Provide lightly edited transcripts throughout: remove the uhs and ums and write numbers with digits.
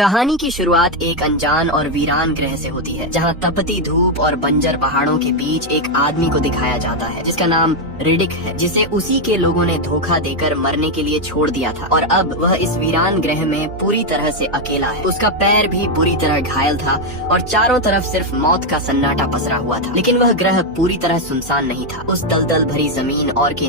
कहानी की शुरुआत एक अनजान और वीरान ग्रह से होती है, जहाँ तपती धूप और बंजर पहाड़ों के बीच एक आदमी को दिखाया जाता है जिसका नाम रिडिक है, जिसे उसी के लोगों ने धोखा देकर मरने के लिए छोड़ दिया था और अब वह इस वीरान ग्रह में पूरी तरह से अकेला है। उसका पैर भी बुरी तरह घायल था और चारों तरफ सिर्फ मौत का सन्नाटा पसरा हुआ था। लेकिन वह ग्रह पूरी तरह सुनसान नहीं था। उस दलदल भरी जमीन और के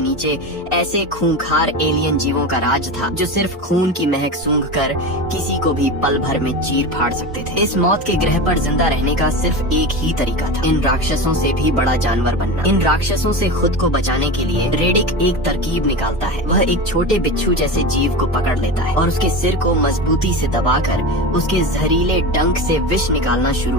नीचे ऐसे खूंखार एलियन जीवों का राज था जो सिर्फ खून की महक सूंघकर किसी को भी पल भर में चीर फाड़ सकते थे। इस मौत के ग्रह पर जिंदा रहने का सिर्फ एक ही तरीका था, इन राक्षसों से भी बड़ा जानवर बनना। इन राक्षसों से खुद को बचाने के लिए रेडिक एक तरकीब निकालता है। वह एक छोटे बिच्छू जैसे जीव को पकड़ लेता है और उसके सिर को मजबूती से दबाकर उसके जहरीले डंक से विष निकालना शुरू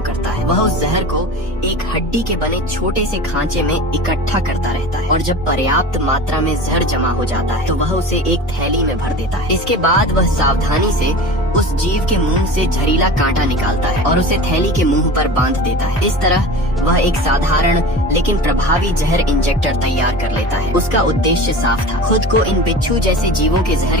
करता है। वह उस जहर को एक हड्डी के बने छोटे से खांचे में इकट्ठा करता रहता है और जब पर्याप्त मात्रा में जहर जमा हो जाता है तो वह उसे एक थैली में भर देता है। इसके बाद वह सावधानी से उस जीव के मुंह से जहरीला कांटा निकालता है और उसे थैली के मुंह पर बांध देता है। इस तरह वह एक साधारण लेकिन प्रभावी जहर इंजेक्टर तैयार कर लेता है। उसका उद्देश्य साफ था, खुद को इन बिच्छू जैसे जीवों के जहर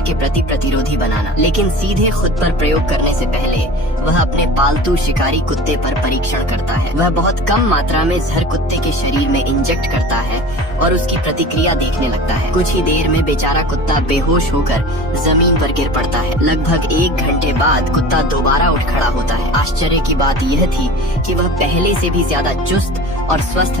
के प्रति प्रतिरोधी बनाना। लेकिन सीधे खुद पर प्रयोग करने से पहले वह अपने पालतू शिकारी कुत्ते पर परीक्षण करता है। वह बहुत कम मात्रा में जहर कुत्ते के शरीर में इंजेक्ट करता है और उसकी प्रतिक्रिया देखने लगता है। कुछ ही देर में बेचारा कुत्ता बेहोश होकर जमीन पर गिर पड़ता है। लगभग 1 घंटे बाद कुत्ता दोबारा उठ खड़ा होता है। आश्चर्य की बात यह थी कि वह पहले से भी ज्यादा चुस्त और स्वस्थ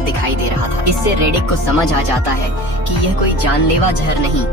दिखाई दे रहा था। इससे रेडिक को समझ आ जाता है कि यह कोई जानलेवा जहर नहीं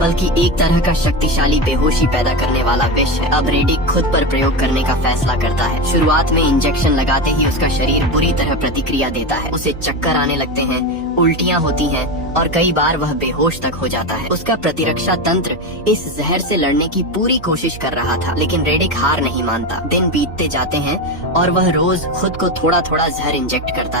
बल्कि एक तरह का शक्तिशाली बेहोशी पैदा करने वाला विष है। अब रेडिक खुद पर प्रयोग करने का फैसला करता है। शुरुआत में इंजेक्शन लगाते ही उसका शरीर बुरी तरह प्रतिक्रिया देता है। उसे चक्कर आने लगते हैं, उल्टियां होती हैं और कई बार वह बेहोश तक हो जाता है। उसका प्रतिरक्षा तंत्र इस जहर से लड़ने की पूरी कोशिश कर रहा था, लेकिन रेडिक हार नहीं मानता। दिन बीतते जाते हैं और वह रोज खुद को थोड़ा थोड़ा जहर इंजेक्ट करता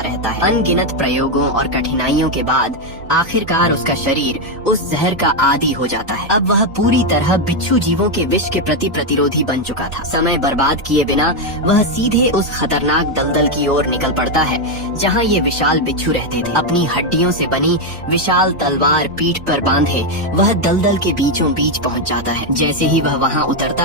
रहता है। अनगिनत प्रयोगों और कठिनाइयों के बाद आखिरकार उसका शरीर उस जहर का आदी हो जाता है। अब वह पूरी तरह बिच्छू जीवों के विष के प्रति प्रतिरोधी बन चुका था। समय बर्बाद किए बिना वह सीधे उस खतरनाक दलदल की ओर निकल पड़ता है जहाँ ये विशाल बिच्छू रहते थे। अपनी हड्डियों से बनी विशाल तलवार पीठ पर बांधे वह दलदल के बीचों बीच पहुंच जाता है। जैसे ही वह वहां उतरता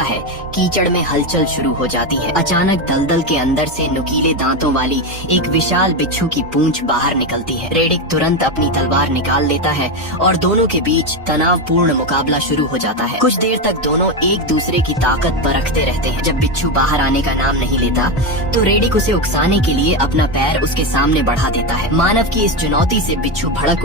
है कीचड़ में हलचल शुरू हो जाती है। अचानक दलदल के अंदर से नुकीले दांतों वाली एक विशाल बिच्छू की पूंछ बाहर निकलती है। रेडिक तुरंत अपनी तलवार निकाल लेता है और दोनों के बीच तनावपूर्ण मुकाबला शुरू हो जाता है। कुछ देर तक दोनों एक दूसरे की ताकत परखते रहते हैं। जब बिच्छू बाहर आने का नाम नहीं लेता तो रेडिक उसे उकसाने के लिए अपना पैर उसके सामने बढ़ा देता है। मानव की इस चुनौती से बिच्छू भड़क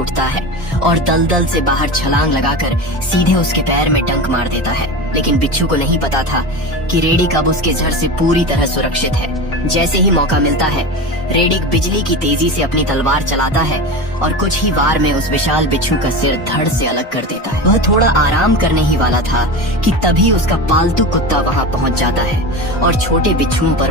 उठता है और दलदल से बाहर छलांग लगाकर सीधे उसके पैर में टंक मार देता है। लेकिन बिच्छू को नहीं पता था कि रेडिक अब उसके जहर से पूरी तरह सुरक्षित है। जैसे ही मौका मिलता है रेडिक बिजली की तेजी से अपनी तलवार चलाता है और कुछ ही वार में उस विशाल बिच्छू का सिर धड़ से अलग कर देता है। वह थोड़ा आराम करने ही वाला था कि तभी उसका पालतू कुत्ता वहां पहुंच जाता है और छोटे बिच्छुओं पर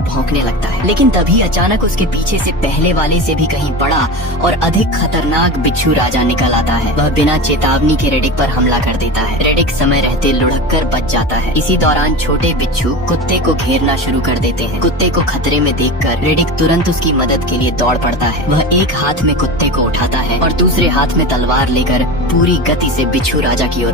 भौंकने लगता है। लेकिन तभी अचानक उसके पीछे से पहले वाले से भी कहीं बड़ा और अधिक खतरनाक बिच्छू राजा निकल आता है। वह बिना चेतावनी के रेडिक पर हमला कर देता है। रेडिक समय रहते लुढ़क कर बच जाता है। इसी दौरान छोटे बिच्छू कुत्ते को घेरना शुरू कर देते हैं। कुत्ते को खतरे में देखकर रेडिक तुरंत उसकी मदद के लिए दौड़ पड़ता है। वह एक हाथ में कुत्ते को उठाता है और दूसरे हाथ में तलवार लेकर पूरी गति से बिच्छू राजा की ओर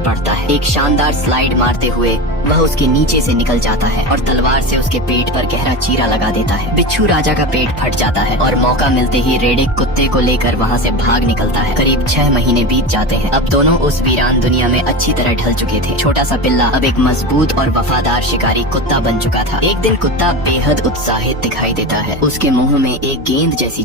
बढ़ता है। एक शानदार स्लाइड मारते हुए वह उसके नीचे से निकल जाता है और तलवार से उसके पेट पर गहरा चीरा लगा देता है। बिच्छू राजा का पेट फट जाता है और मौका मिलते ही रेडिक कुत्ते को लेकर वहाँ से भाग निकलता है। करीब 6 महीने बीत जाते हैं। अब दोनों उस वीरान दुनिया में अच्छी तरह ढल चुके थे। छोटा सा पिल्ला अब एक मजबूत और वफादार शिकारी कुत्ता बन चुका था। एक दिन कुत्ता बेहद उत्साहित दिखाई देता है। उसके मुंह में एक गेंद जैसी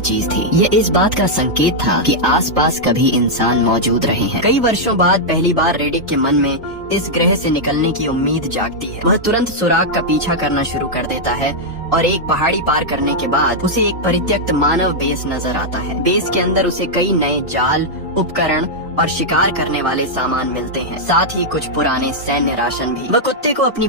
चीज थी। यह इस बात का संकेत था कि आसपास कभी इंसान मौजूद रहे हैं। कई वर्षों बाद पहली बार रेडिक के मन में इस ग्रह से निकलने की उम्मीद जागती है। वह तुरंत सुराग का पीछा करना शुरू कर देता है और एक पहाड़ी पार करने के बाद उसे एक परित्यक्त मानव बेस नजर आता है। बेस के अंदर उसे कई नए जाल, उपकरण और शिकार करने वाले सामान मिलते हैं, साथ ही कुछ पुराने सैन्य राशन भी। वह कुत्ते को अपनी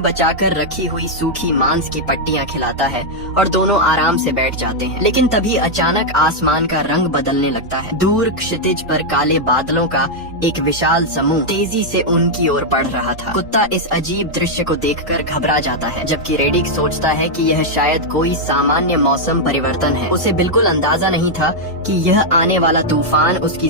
बचाकर रखी हुई सूखी मांस की पट्टियां खिलाता है और दोनों आराम से बैठ जाते हैं। लेकिन तभी अचानक आसमान का रंग बदलने लगता है। दूर क्षितिज पर काले बादलों का एक विशाल समूह तेजी से उनकी ओर बढ़ रहा था। कुत्ता इस अजीब दृश्य को देखकर घबरा जाता है, जबकि रेडिक सोचता है कि यह शायद कोई सामान्य मौसम परिवर्तन है। उसे बिल्कुल अंदाजा नहीं था कि यह आने वाला तूफान उसकी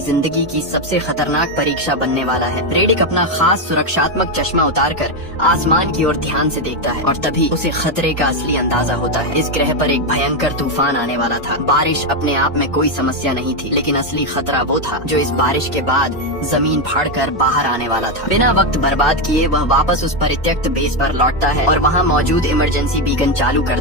जिंदगी की सबसे खतरनाक खतरनाक परीक्षा बनने वाला है। रेडिक अपना खास सुरक्षात्मक चश्मा उतारकर आसमान की ओर ध्यान से देखता है और तभी उसे खतरे का असली अंदाजा होता है। इस ग्रह पर एक भयंकर तूफान आने वाला था। बारिश अपने आप में कोई समस्या नहीं थी, लेकिन असली खतरा वो था जो इस बारिश के बाद जमीन फाड़कर बाहर आने वाला था। बिना वक्त बर्बाद किए वह वापस उस परित्यक्त बेस पर लौटता है और वहाँ मौजूद इमरजेंसी बीकन चालू कर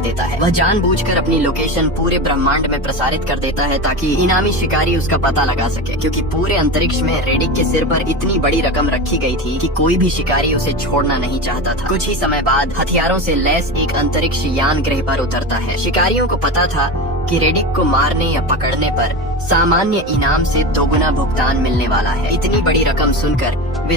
देता है। वह जानबूझकर अपनी लोकेशन पूरे ब्रह्मांड में प्रसारित कर देता है ताकि इनामी शिकारी उसका पता लगा सके, क्योंकि पूरे अंतरिक्ष में रेडिक के सिर पर इतनी बड़ी रकम रखी गई थी कि कोई भी शिकारी उसे छोड़ना नहीं चाहता था। कुछ ही समय बाद हथियारों से लैस एक अंतरिक्ष यान ग्रह पर उतरता है। शिकारियों को पता था कि रेडिक को मारने या पकड़ने पर सामान्य इनाम से दोगुना भुगतान मिलने वाला है। इतनी बड़ी रकम सुनकर वे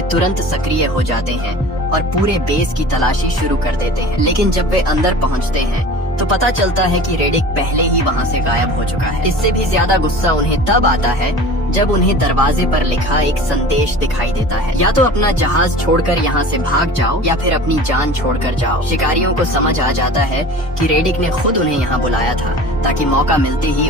तुरंत सक्रिय हो जाते हैं और पूरे बेस की तलाशी शुरू कर देते हैं। लेकिन जब वे अंदर पहुंचते हैं तो पता चलता है कि रेडिक पहले ही वहां से गायब हो चुका है। इससे भी ज्यादा गुस्सा उन्हें तब आता है जब उन्हें दरवाजे पर लिखा एक संदेश दिखाई देता है, या तो अपना जहाज छोड़कर यहाँ से भाग जाओ या फिर अपनी जान छोड़कर जाओ। शिकारियों को समझ आ जाता है कि रेडिक ने खुद उन्हें यहाँ बुलाया था ताकि मौका मिलते ही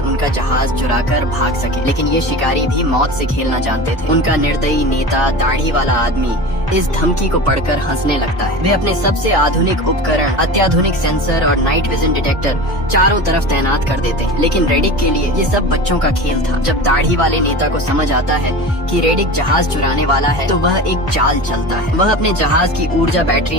उनका जहाज चुराकर भाग सके। लेकिन ये शिकारी भी मौत से खेलना जानते थे। उनका निर्दयी नेता दाढ़ी वाला आदमी इस धमकी को पढ़कर हंसने लगता है। वे अपने सबसे आधुनिक उपकरण, अत्याधुनिक सेंसर और नाइट विजन डिटेक्टर चारों तरफ तैनात कर देते हैं। लेकिन रेडिक के लिए ये सब बच्चों का खेल था। जब दाढ़ी वाले नेता को समझ आता है कि रेडिक जहाज चुराने वाला है तो वह एक चाल चलता है। वह अपने जहाज की ऊर्जा बैटरी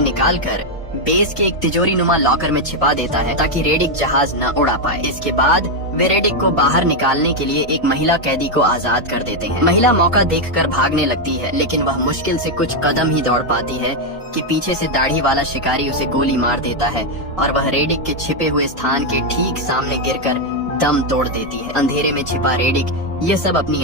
निकालकर बेस के एक तिजोरी नुमा लॉकर में छिपा देता है ताकि रेडिक जहाज न उड़ा पाए। इसके बाद वे रेडिक को बाहर निकालने के लिए एक महिला कैदी को आजाद कर देते हैं। महिला मौका देखकर भागने लगती है, लेकिन वह मुश्किल से कुछ कदम ही दौड़ पाती है कि पीछे से दाढ़ी वाला शिकारी उसे गोली मार देता है और वह रेडिक के छिपे हुए स्थान के ठीक सामने गिरकर दम तोड़ देती है। अंधेरे में छिपा रेडिक ये सब अपनी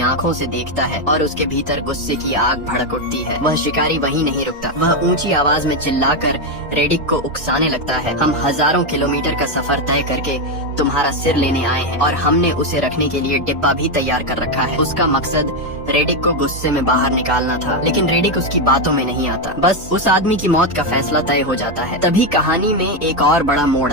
आंखों से देखता है और उसके भीतर गुस्से की आग भड़क उठती है। वह शिकारी वहीं नहीं रुकता। वह ऊंची आवाज में चिल्लाकर रेडिक को उकसाने लगता है, हम हजारों किलोमीटर का सफर तय करके तुम्हारा सिर लेने आए हैं और हमने उसे रखने के लिए डिब्बा भी तैयार कर रखा है। उसका मकसद रेडिक को गुस्से में बाहर निकालना था, लेकिन रेडिक उसकी बातों में नहीं आता। बस उस आदमी की मौत का फैसला तय हो जाता है। तभी कहानी में एक और बड़ा मोड़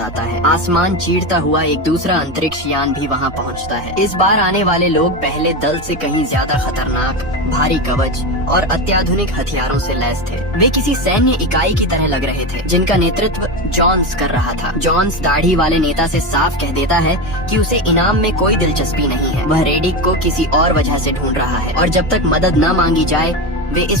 आता है। आसमान चीरता हुआ एक दूसरा अंतरिक्ष यान भी वहाँ पहुँचता है। इस बार आने वाले लोग पहले दल से कहीं ज्यादा खतरनाक, भारी कवच और अत्याधुनिक हथियारों से लैस थे। वे किसी सैन्य इकाई की तरह लग रहे थे जिनका नेतृत्व जॉन्स कर रहा था। जॉन्स दाढ़ी वाले नेता से साफ कह देता है कि उसे इनाम में कोई दिलचस्पी नहीं है। वह रेडिक को किसी और वजह से ढूंढ रहा है और जब तक मदद न मांगी जाए वे इस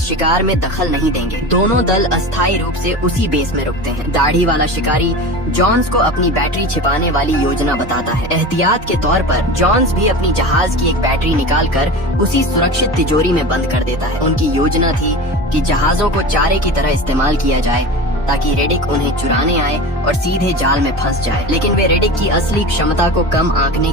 शिकार में दखल नहीं देंगे। दोनों दल अस्थायी रूप से उसी बेस में रुकते हैं। दाढ़ी वाला शिकारी जॉन्स को अपनी बैटरी छिपाने वाली योजना बताता है। एहतियात के तौर पर जॉन्स भी अपनी जहाज की एक बैटरी निकालकर उसी सुरक्षित तिजोरी में बंद कर देता है। उनकी योजना थी कि जहाजों को चारे की तरह इस्तेमाल किया जाए ताकि रेडिक उन्हें चुराने आए और सीधे जाल में फंस जाए। लेकिन वे रेडिक की असली क्षमता को कम आंकने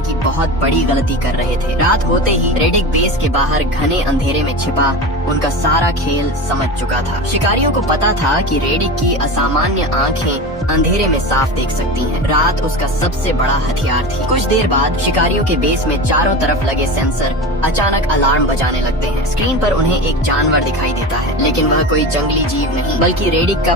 की बहुत बड़ी गलती कर रहे थे। रात होते ही रेडिक बेस के बाहर घने अंधेरे में छिपा उनका सारा खेल समझ चुका था। शिकारियों को पता था कि रेडिक की असामान्य आंखें अंधेरे में साफ देख सकती हैं। रात उसका सबसे बड़ा हथियार थी। कुछ देर बाद शिकारियों के बेस में चारों तरफ लगे सेंसर अचानक अलार्म बजाने लगते हैं। स्क्रीन पर उन्हें एक जानवर दिखाई देता है, लेकिन वह कोई जंगली जीव नहीं बल्कि रेडिक का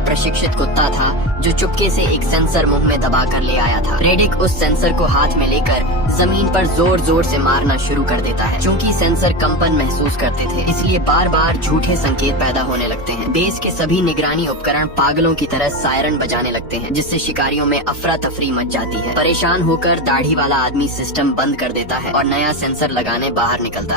प्रशिक्षित कुत्ता था जो चुपके से एक सेंसर मुंह में दबा कर ले आया था। रेडिक उस सेंसर को हाथ में लेकर जमीन पर जोर जोर से मारना शुरू कर देता है। चूंकि सेंसर कंपन महसूस करते थे, इसलिए बार बार झूठे संकेत पैदा होने लगते हैं। बेस के सभी निगरानी उपकरण पागलों की तरह सायरन बजाने लगते हैं, जिससे शिकारियों में अफरा तफरी मच जाती है। परेशान होकर दाढ़ी वाला आदमी सिस्टम बंद कर देता है और नया सेंसर लगाने बाहर निकलता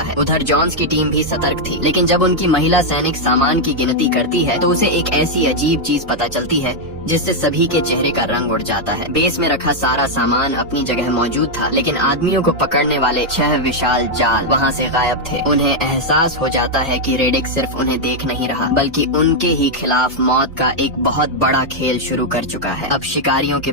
है। उधर जॉन्स की टीम भी सतर्क थी, लेकिन जब उनकी महिला सैनिक सामान की गिनती करती है तो उसे एक ऐसी अजीब चीज पता चलती है जिससे सभी के चेहरे का रंग उड़ जाता है। बेस में रखा सारा सामान अपनी जगह मौजूद था, लेकिन आदमियों को पकड़ने वाले 6 विशाल जाल वहाँ से गायब थे। उन्हें एहसास हो जाता है कि रेडिक सिर्फ उन्हें देख नहीं रहा बल्कि उनके ही खिलाफ मौत का एक बहुत बड़ा खेल शुरू कर चुका है। अब शिकारियों के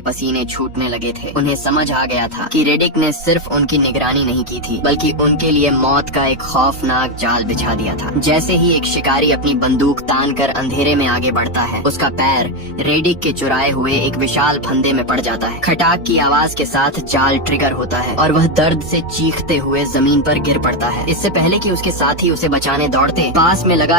पसीने छूटने लगे थे। उन्हें समझ आ गया था कि रेडिक ने सिर्फ उनकी निगरानी नहीं की थी बल्कि उनके लिए मौत का एक खौफनाक जाल बिछा दिया था। जैसे ही एक शिकारी अपनी बंदूक तान कर अंधेरे में आगे बढ़ता है, उसका पैर रेडिक के चुराए हुए एक विशाल फंदे में पड़ जाता है। खटाक की आवाज के साथ जाल ट्रिगर होता है और वह दर्द से चीखते हुए जमीन पर गिर पड़ता है। इससे पहले कि उसके साथी उसे बचाने दौड़ते, पास में लगा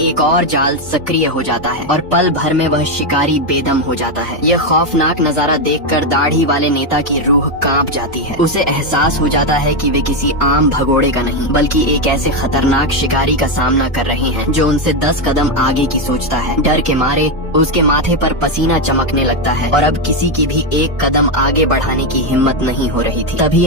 एक और जाल सक्रिय हो जाता है और पल भर में वह शिकारी बेदम हो जाता है। यह खौफनाक नजारा देखकर दाढ़ी वाले नेता की रूह कांप जाती है। उसे एहसास हो जाता है कि वे किसी आम भगोड़े का नहीं बल्कि एक ऐसे खतरनाक शिकारी का सामना कर रहे हैं जो उनसे 10 कदम आगे की सोचता है। डर के मारे उसके माथे पर पसीना चमकने लगता है और अब किसी की भी एक कदम आगे बढ़ाने की हिम्मत नहीं हो रही थी। तभी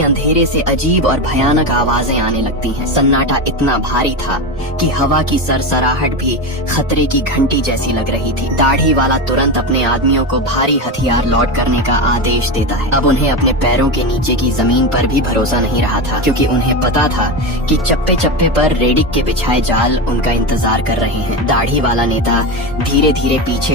अंधेरे से अजीब और भयानक आवाजें आने लगती हैं। सन्नाटा इतना भारी था कि हवा की सरसराहट भी खतरे की घंटी जैसी लग रही थी। दाढ़ी वाला तुरंत अपने आदमियों को भारी हथियार लोड करने का आदेश देता है। अब उन्हें अपने पैरों के नीचे की जमीन पर भी भरोसा नहीं रहा था, क्योंकि उन्हें पता था कि चप्पे चप्पे पर रेडिक के बिछाए जाल उनका इंतजार कर रहे हैं। दाढ़ी वाला नेता धीरे धीरे पीछे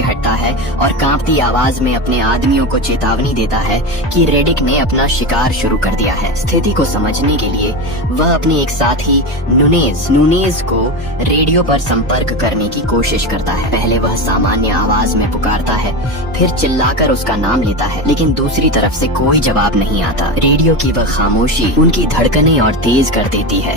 हटता है और कांपती आवाज में अपने आदमियों को चेतावनी देता है कि रेडिक ने अपना शिकार शुरू कर दिया है। स्थिति को समझने के लिए वह अपने एक साथी नूनेज को रेडियो पर संपर्क करने की कोशिश करता है। पहले वह सामान्य आवाज में पुकारता है, फिर चिल्लाकर उसका नाम लेता है, लेकिन दूसरी तरफ से कोई जवाब नहीं आता। रेडियो की वह खामोशी उनकी धड़कनें और तेज कर देती है।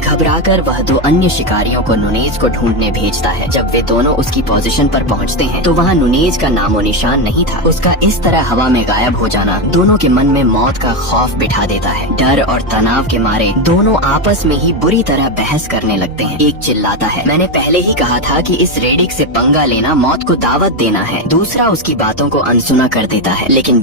घबराकर वह 2 अन्य शिकारियों को नूनेज को ढूंढने भेजता है। जब वे दोनों उसकी पोजीशन पर पहुंचते हैं तो वहाँ नूनेज का नामो निशान नहीं था। उसका इस तरह हवा में गायब हो जाना दोनों के मन में मौत का खौफ बिठा देता है। डर और तनाव के मारे दोनों आपस में ही बुरी तरह बहस करने लगते हैं। एक चिल्लाता है, मैंने पहले ही कहा था कि इस रेडिक से पंगा लेना मौत को दावत देना है। दूसरा उसकी बातों को अनसुना कर देता है। लेकिन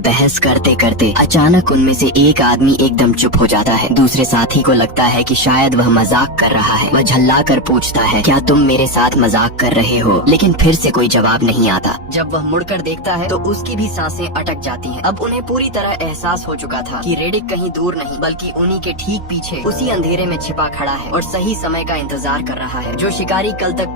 बहस करते करते अचानक उनमें से एक आदमी एकदम चुप हो जाता है। दूसरे साथी को लगता है कि शायद वह मजाक कर रहा है। वह झल्ला कर पूछता है, क्या तुम मेरे साथ मजाक कर रहे हो? लेकिन फिर से कोई जवाब नहीं आता। जब वह मुड़कर देखता है तो उसकी भी सांसें अटक जाती हैं। अब उन्हें पूरी तरह एहसास हो चुका था कि रेडिक कहीं दूर नहीं बल्कि उन्हीं के ठीक पीछे उसी अंधेरे में छिपा खड़ा है और सही समय का इंतजार कर रहा है। जो शिकारी कल तक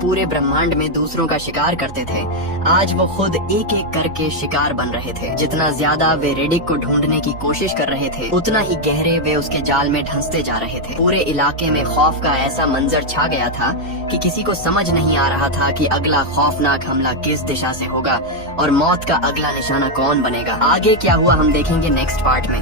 पूरे ब्रह्मांड में दूसरों का शिकार करते थे, आज वो खुद एक एक करके शिकार बन रहे थे। जितना ज्यादा वे रेडिक को ढूंढने की कोशिश कर रहे थे, उतना ही गहरे वे उसके जाल में धंसते जा रहे थे। पूरे इलाके में खौफ का ऐसा मंजर छा गया था कि किसी को समझ नहीं आ रहा था कि अगला खौफनाक हमला किस दिशा से होगा और मौत का अगला निशाना कौन बनेगा। आगे क्या हुआ हम देखेंगे नेक्स्ट पार्ट में।